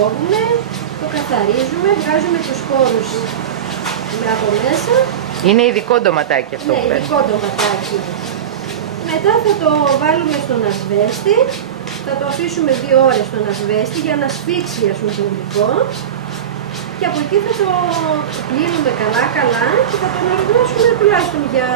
κόβουμε, το καθαρίζουμε, βγάζουμε τους σπόρους από μέσα. Είναι ειδικό ντοματάκι αυτό που Ναι, ειδικό ντοματάκι. Μετά θα το βάλουμε στον ασβέστη, θα το αφήσουμε 2 ώρες στον ασβέστη για να σφίξει το υλικό και από εκεί θα το πλύνουμε καλά και θα το μαρινώσουμε τουλάχιστον για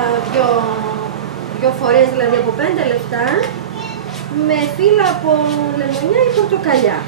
2 φορές, δηλαδή από 5 λεπτά με φύλλα από λεμονιά ή πορτοκαλιά.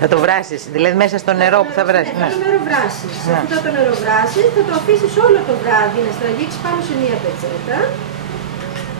Θα το βράσεις, δηλαδή μέσα στο νερό που θα βράσεις. Ναι, θα το νεροβράσεις. Αυτό το νεροβράσεις θα το αφήσεις όλο το βράδυ να στραγγίξει πάνω σε μία πετσέτα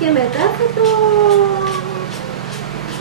και μετά θα το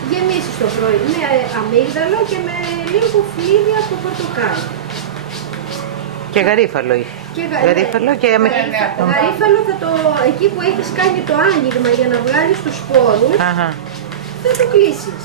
γεμίσεις το πρωί με αμύγδαλο και με λίγο φλίδι από πορτοκάλι. Και γαρίφαλο είχε. Γαρίφαλο και γαρίφαλο θα το, εκεί που έχεις κάνει το άνοιγμα για να βγάλεις τους σπόρους, θα το κλείσεις.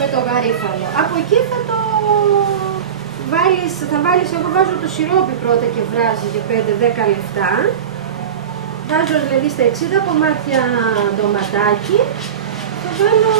Με το γαρίφαλο. Από εκεί θα το βάλεις, εγώ βάζω το σιρόπι πρώτα και βράζει για 5-10 λεπτά. Βάζω δηλαδή στα 60 κομμάτια ντοματάκι, θα βάλω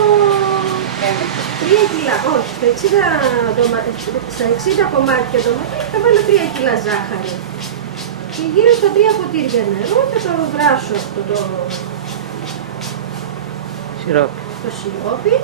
3 κιλά, όχι, στα 60 κομμάτια ντοματάκι θα βάλω 3 κιλά ζάχαρη. Και γύρω στα 3 ποτήρια νερό θα το βράσω αυτό το σιρόπι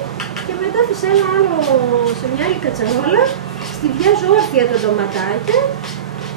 και μετά σε μια άλλη κατσαρόλα στιβιάζω όρθια τα ντοματάκια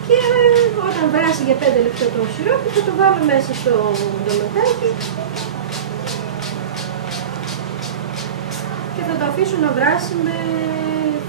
και όταν βράσει για 5 λεπτά το σιρόπι θα το βάλω μέσα στο ντοματάκι και θα το αφήσω να βράσει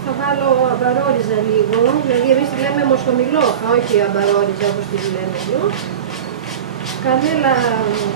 θα βάλω αμπαρόριζα λίγο, δηλαδή εμείς τη λέμε μοσχομιλόχα, όχι αμπαρόριζα όπως τη λέμε εδώ, κανέλα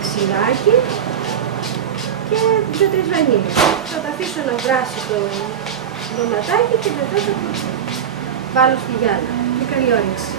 ξηράκι και 2-3 βανίλια. Θα τα αφήσω να βράσει το ντοματάκι και μετά θα το βάλω στη γυάλα. Και καλή όρεξη.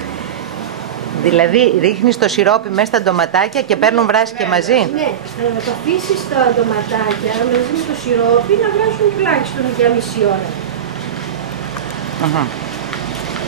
Δηλαδή ρίχνεις το σιρόπι μέσα στα ντοματάκια και παίρνουν βράση και μαζί. Ναι, θα το αφήσεις τα ντοματάκια μαζί με το σιρόπι να βράσουν τουλάχιστον για μισή ώρα.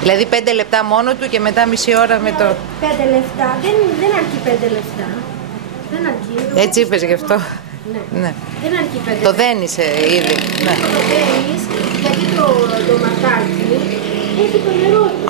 Δηλαδή 5 λεπτά μόνο του και μετά μισή ώρα με το... 5 λεπτά, δεν αρκεί 5 λεπτά. Δεν αρκεί. Έτσι είπες γι' αυτό. Ναι. Δεν αρκεί 5 λεπτά. Το δένεις ήδη. Ναι. Το δένεις γιατί το ντοματάκι έχει το νερό του.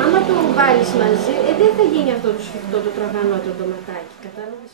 Άμα το βάλεις μαζί, δεν θα γίνει αυτό το σφιχτό, το τραβανό το ντοματάκι. Κατάλαβες?